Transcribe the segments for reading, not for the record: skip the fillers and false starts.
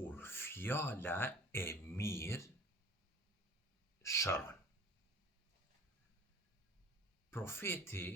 kur fjala e mirë shëron. Profeti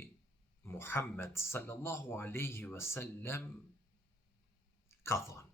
Muhammed sallallahu alaihi wasallam ka thënë: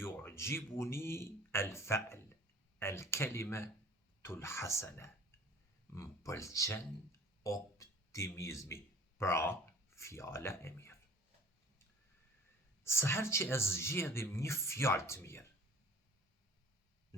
"Yu'jibuni al-fa'l, al-kalimatul hasana." Më pëlqen optimizmi, pra fjala e mirë. Sa herë që e zgjedhim një fjalë të mirë,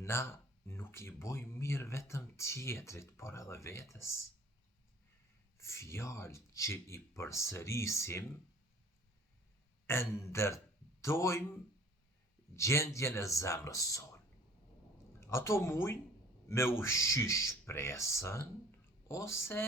na nuk i bojmë mirë vetëm tjetrit, por edhe vetes. Fjalë që i përsërisim, e ndërtojmë gjendjen e zemrës sonë. Ato mujnë me ushqy shpresën ose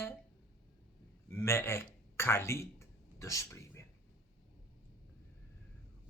me e kalit dëshpërimin.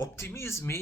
Optimizmi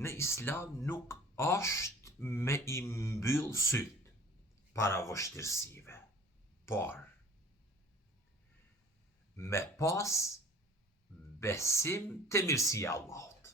në islam nuk është me i mbyll syt para vështirësive, por me pas besim te mirësia e Allahut.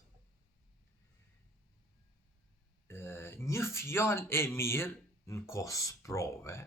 Një fjalë e mirë në kohë sprove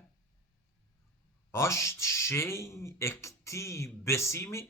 është shenjë e këtij besimi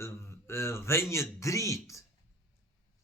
dhe një dritë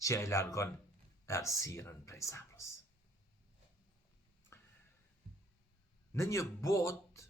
që e largon errësirën prej zemrës. Në një botë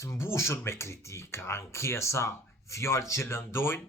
të mbushur me kritika, ankesa, fjalë që lëndojnë,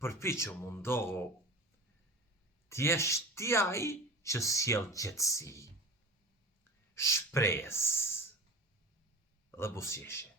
përpiqu mundohu t'jesh ti ai që sjell qetësi, shpresë dhe buzëqeshje.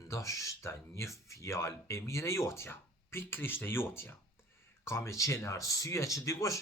Ndoshta një fjalë e mirë e jotja, pikrisht e jotja, ka me qenë arsyeja që dikush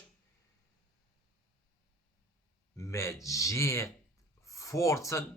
me gjetë forcën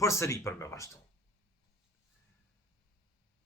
përsëri për me vazhdu.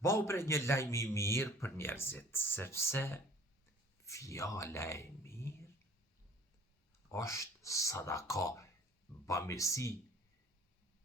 Bau bre një lajm i mirë për njerëzit, sepse fjala e mirë është sadaka, bamirësi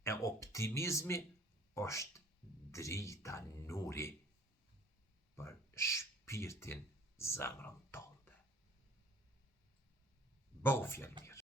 e optimizmi është drita, nuri për shpirtin, zemrën tonë. Bau fjalë mirë.